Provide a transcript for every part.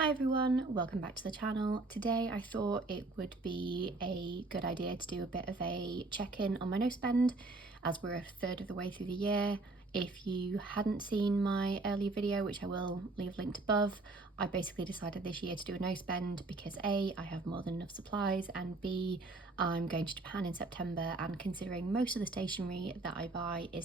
Hi everyone, welcome back to the channel. Today I thought it would be a good idea to do a bit of a check-in on my no spend as we're a third of the way through the year. If you hadn't seen my earlier video, which I will leave linked above, I basically decided this year to do a no spend because A, I have more than enough supplies, and B, I'm going to Japan in September, and considering most of the stationery that I buy is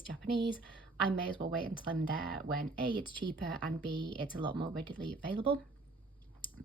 Japanese, I may as well wait until I'm there when A, it's cheaper, and B, it's a lot more readily available.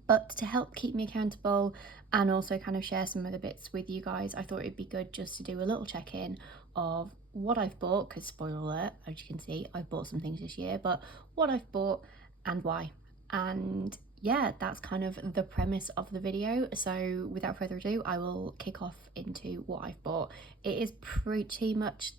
But to help keep me accountable and also kind of share some of the bits with you guys, I thought it'd be good just to do a little check-in of what I've bought, because spoiler alert, as you can see, I've bought some things this year, but what I've bought and why. And yeah, that's kind of the premise of the video. So without further ado, I will kick off into what I've bought. It is pretty much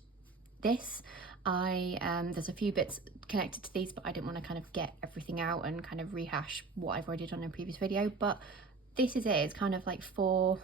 this. There's a few bits connected to these, but I didn't want to kind of get everything out and kind of rehash what I've already done in a previous video. But this is it. It's kind of like four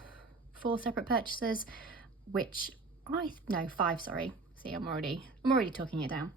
separate purchases, which five, sorry. See, I'm already talking it down.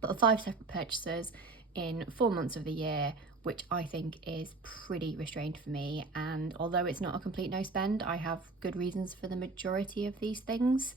But 5 separate purchases in 4 months of the year, which I think is pretty restrained for me. And although it's not a complete no spend, I have good reasons for the majority of these things.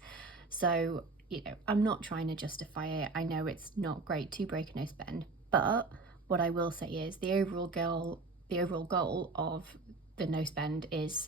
So, you know, I'm not trying to justify it. I know it's not great to break a no spend, but what I will say is the overall goal of the no spend is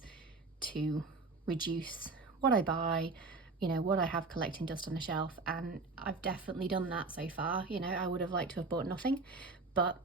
to reduce what I buy, you know, what I have collecting dust on the shelf, and I've definitely done that so far. You know, I would have liked to have bought nothing, but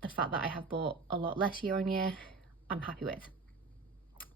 the fact that I have bought a lot less year on year, I'm happy with.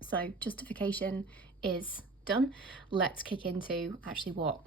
So justification is done. Let's kick into actually what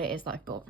it is that I've bought.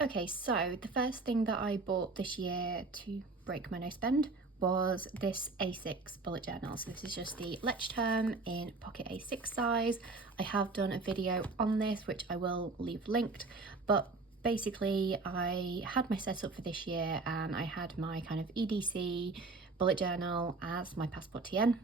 Okay, so the first thing that I bought this year to break my no spend was this A6 bullet journal. So this is just the Lechterm in pocket A6 size. I have done a video on this, which I will leave linked, but basically I had my setup for this year and I had my kind of EDC bullet journal as my passport TN.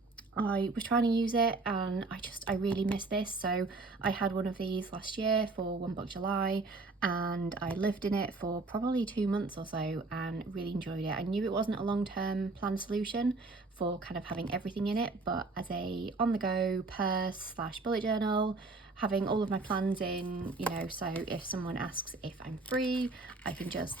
I was trying to use it and I really miss this. So I had one of these last year for One Book July and I lived in it for probably 2 months or so and really enjoyed it. I knew it wasn't a long-term planned solution for kind of having everything in it, but as a on-the-go purse / bullet journal, having all of my plans in, you know, so if someone asks if I'm free, I can just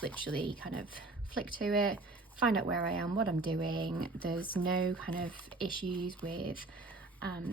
literally kind of flick to it, find out where I am, what I'm doing. There's no kind of issues with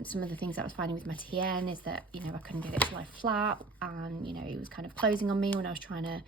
some of the things that I was finding with my TN is that, you know, I couldn't get it to lie flat and, you know, it was kind of closing on me when I was trying to,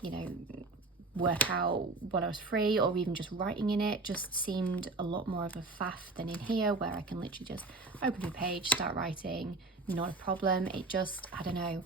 you know, work out what I was free, or even just writing in it just seemed a lot more of a faff than in here, where I can literally just open a page, start writing, not a problem. It just, I don't know,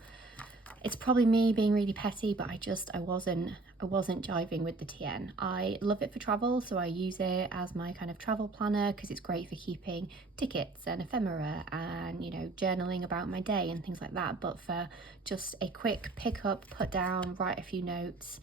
it's probably me being really petty, but I wasn't jiving with the TN. I love it for travel, so I use it as my kind of travel planner because it's great for keeping tickets and ephemera and, you know, journaling about my day and things like that. But for just a quick pick up, put down, write a few notes,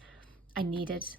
I needed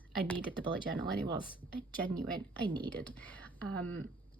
the bullet journal, and it was a genuine I needed.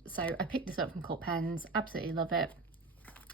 So I picked this up from Cult Pens, absolutely love it.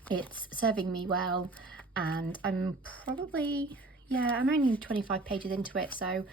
It's serving me well, and I'm probably, yeah, I'm only 25 pages into it, so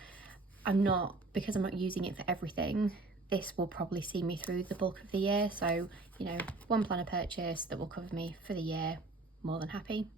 because I'm not using it for everything, this will probably see me through the bulk of the year. So, you know, one planner purchase that will cover me for the year, more than happy.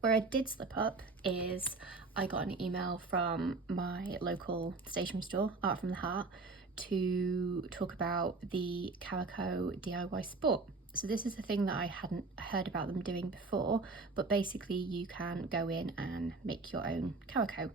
Where I did slip up is I got an email from my local stationery store, Art from the Heart, to talk about the Calico DIY Sport. So this is a thing that I hadn't heard about them doing before, but basically you can go in and make your own calico.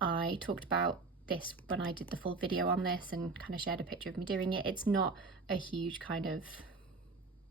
I talked about this when I did the full video on this and kind of shared a picture of me doing it. It's not a huge kind of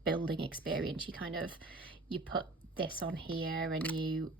building experience. You put this on here and you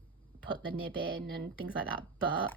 put the nib in and things like that, but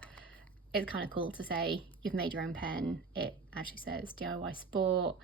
it's kind of cool to say you've made your own pen. It actually says DIY Sport,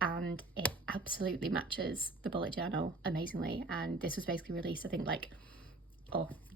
and it absolutely matches the bullet journal amazingly. And this was basically released, I think,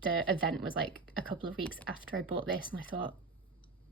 the event was like a couple of weeks after I bought this, and I thought,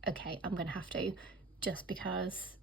okay, I'm gonna have to, just because,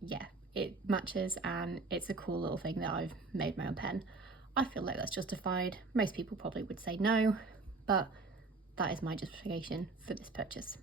yeah, it matches and it's a cool little thing that I've made my own pen. I feel like that's justified. Most people probably would say no, but that is my justification for this purchase.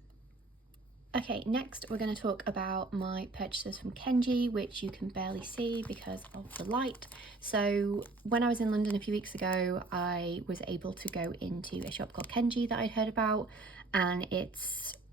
Okay, next we're going to talk about my purchases from Kenji, which you can barely see because of the light. So when I was in London a few weeks ago, I was able to go into a shop called Kenji that I'd heard about, and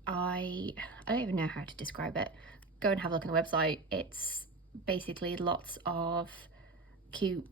I don't even know how to describe it. Go and have a look on the website. It's basically lots of cute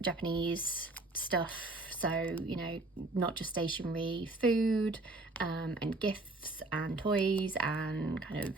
Japanese stuff, so you know, not just stationery, food, and gifts and toys and kind of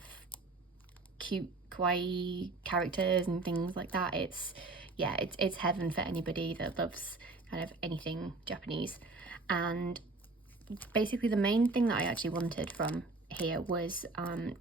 cute kawaii characters and things like that. It's heaven for anybody that loves kind of anything Japanese. And basically the main thing that I actually wanted from here was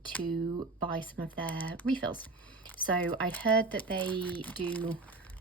to buy some of their refills. So I'd heard that they do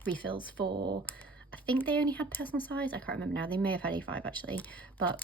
refills for, I think they only had personal size, I can't remember now, they may have had A5 actually, but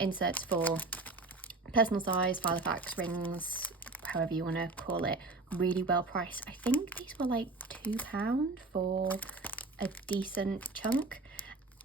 inserts for personal size, Filofax, rings, however you want to call it, really well priced. I think these were like £2 for a decent chunk.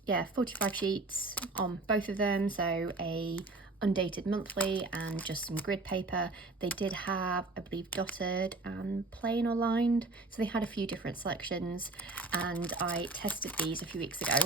Yeah, 45 sheets on both of them, so a undated monthly and just some grid paper. They did have, I believe, dotted and plain or lined, so they had a few different selections, and I tested these a few weeks ago,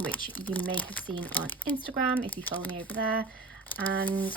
which you may have seen on Instagram if you follow me over there, and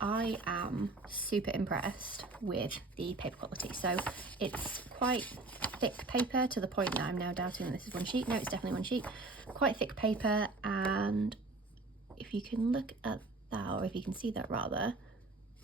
I am super impressed with the paper quality. So it's quite thick paper to the point that I'm now doubting that this is one sheet. No, it's definitely one sheet. Quite thick paper, and if you can look at that, or if you can see that rather,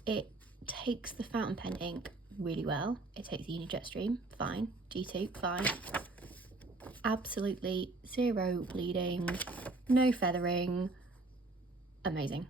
it takes the fountain pen ink really well. It takes the Unijet Stream, fine. G2, fine. Absolutely zero bleeding, no feathering, amazing.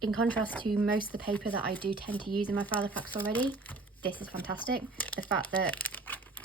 In contrast to most of the paper that I do tend to use in my Filofax already, this is fantastic. The fact that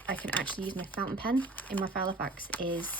I can actually use my fountain pen in my Filofax is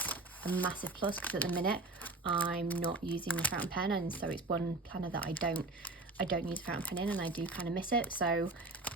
a massive plus, because at the minute I'm not using the fountain pen, and so it's one planner that I don't use a fountain pen in, and I do kind of miss it. So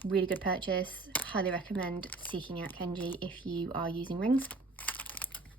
really good purchase, highly recommend seeking out Kenji if you are using rings.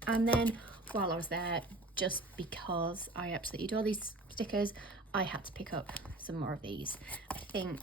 And then while I was there, just because I absolutely adore these stickers, I had to pick up some more of these. I think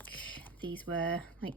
these were like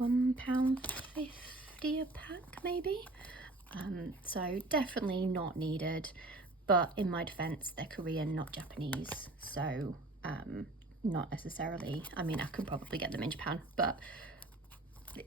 £1.50 a pack maybe. So definitely not needed, but in my defense, they're Korean, not Japanese, so not necessarily, I mean, I could probably get them in Japan, but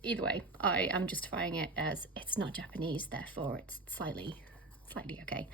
either way, I am justifying it as it's not Japanese, therefore it's slightly okay.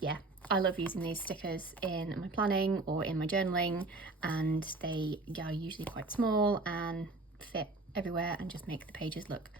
Yeah, I love using these stickers in my planning or in my journaling, and they are usually quite small and fit everywhere and just make the pages look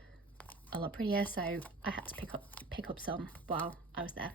a lot prettier, so I had to pick up some while I was there.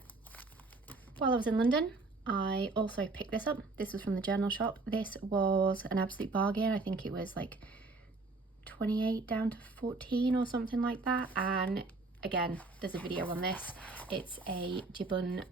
While I was in London, I also picked this up. This was from the journal shop. This was an absolute bargain. I think it was like 28 down to 14 or something like that, and again, there's a video on this. It's a Jibun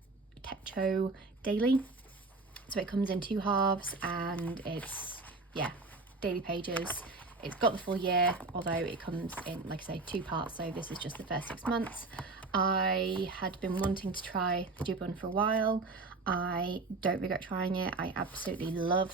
Techo daily, so it comes in 2 halves, and it's, yeah, daily pages. It's got the full year, although it comes in, like I say, 2 parts, so this is just the first 6 months. I had been wanting to try the Jibun for a while. I don't regret trying it. I absolutely love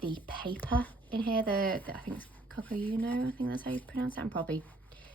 the paper in here. I think it's Kokoyuno, I think that's how you pronounce it. I'm probably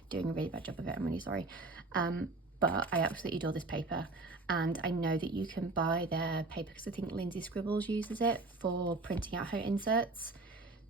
doing a really bad job of it, I'm really sorry. But I absolutely adore this paper, and I know that you can buy their paper because I think Lindsay Scribbles uses it for printing out her inserts.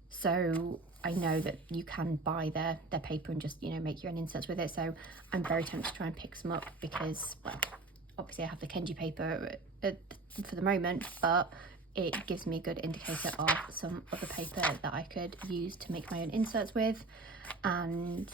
So I know that you can buy their paper and just, you know, make your own inserts with it. So I'm very tempted to try and pick some up because, well, obviously I have the Kenji paper for the moment, but it gives me a good indicator of some other paper that I could use to make my own inserts with. And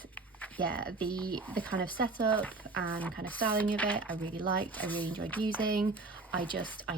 yeah, the kind of setup and kind of styling of it I really liked. I really enjoyed using. I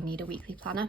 need a weekly planner,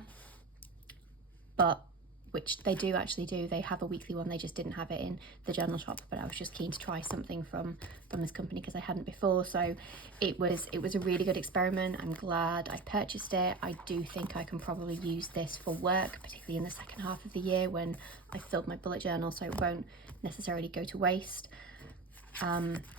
but which they do actually do. They have a weekly one, they just didn't have it in the journal shop, but I was just keen to try something from this company because I hadn't before. So it was a really good experiment. I'm glad I purchased it. I do think I can probably use this for work, particularly in the second half of the year when I filled my bullet journal, so it won't necessarily go to waste.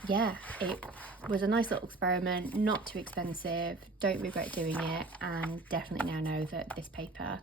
Yeah, it was a nice little experiment, not too expensive, don't regret doing it, and definitely now know that this paper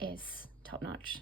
is top notch.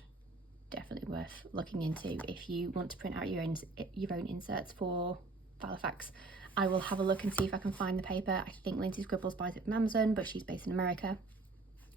definitely worth looking into if you want to print out your own inserts for Filofax. I will have a look and see if I can find the paper. I think Lindsay Scribbles buys it from Amazon, but she's based in America.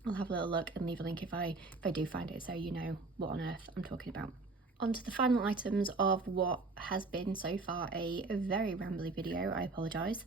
I'll have a little look and leave a link if I do find it, so you know what on earth I'm talking about. On to the final items of what has been so far a very rambly video. I apologise,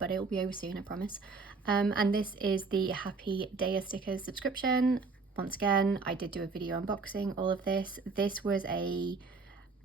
but it will be over soon, I promise. And this is the Happy Day Stickers subscription. Once again, I did do a video unboxing all of this. This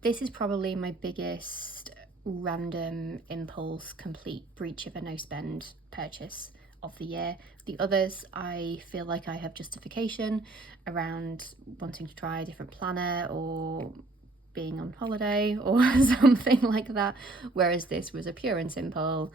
is probably my biggest random impulse complete breach of a no spend purchase of the year. The others, I feel like I have justification around wanting to try a different planner or being on holiday or something like that, whereas this was a pure and simple,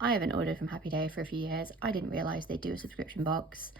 I haven't ordered from Happy Day for a few years, I didn't realise they do a subscription box,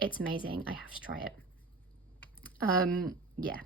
it's amazing, I have to try it. Yeah,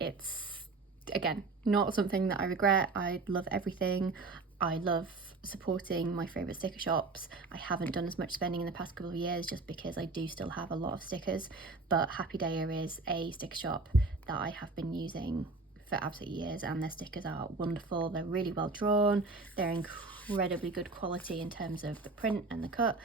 it's, again, not something that I regret. I love everything. I love supporting my favourite sticker shops. I haven't done as much spending in the past couple of years just because I do still have a lot of stickers, but Happy Dayer is a sticker shop that I have been using for absolute years, and their stickers are wonderful. They're really well drawn, they're incredibly good quality in terms of the print and the cut,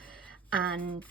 and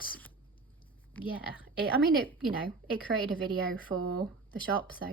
yeah, it created a video for the shop, so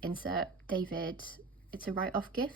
insert David, it's a write-off gif.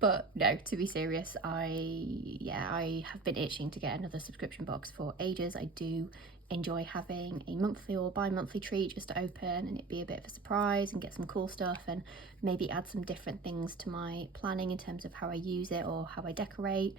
But no, to be serious, I have been itching to get another subscription box for ages. I do enjoy having a monthly or bi-monthly treat just to open and it be a bit of a surprise and get some cool stuff and maybe add some different things to my planning in terms of how I use it or how I decorate.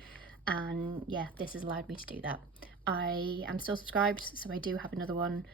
And yeah, this has allowed me to do that. I am still subscribed, so I do have another one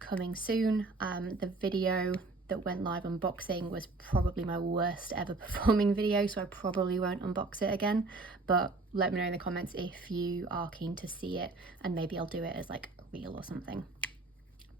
coming soon. The video that went live unboxing was probably my worst ever performing video, so I probably won't unbox it again, but let me know in the comments if you are keen to see it and maybe I'll do it as like a reel or something.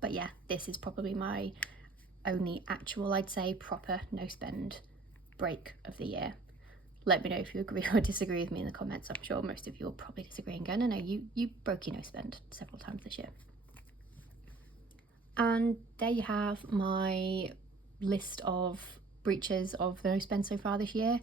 But yeah, this is probably my only actual, I'd say, proper no spend break of the year. Let me know if you agree or disagree with me in the comments. I'm sure most of you will probably disagree and go, no, you broke your no spend several times this year. And there you have my list of breaches of the no spend so far this year.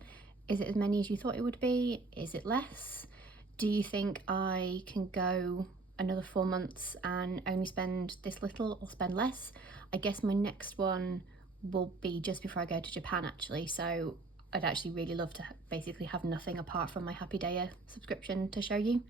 Is it as many as you thought it would be? Is it less? Do you think I can go another 4 months and only spend this little or spend less? I guess my next one will be just before I go to Japan actually, so I'd actually really love to basically have nothing apart from my Happy Dayer subscription to show you.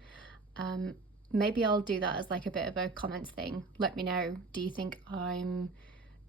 Maybe I'll do that as like a bit of a comments thing. Let me know, do you think I'm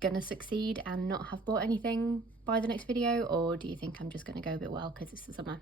gonna succeed and not have bought anything by the next video, or do you think I'm just gonna go a bit well because it's the summer?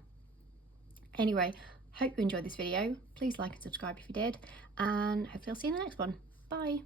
Anyway, hope you enjoyed this video. Please like and subscribe if you did, and hopefully I'll see you in the next one. Bye.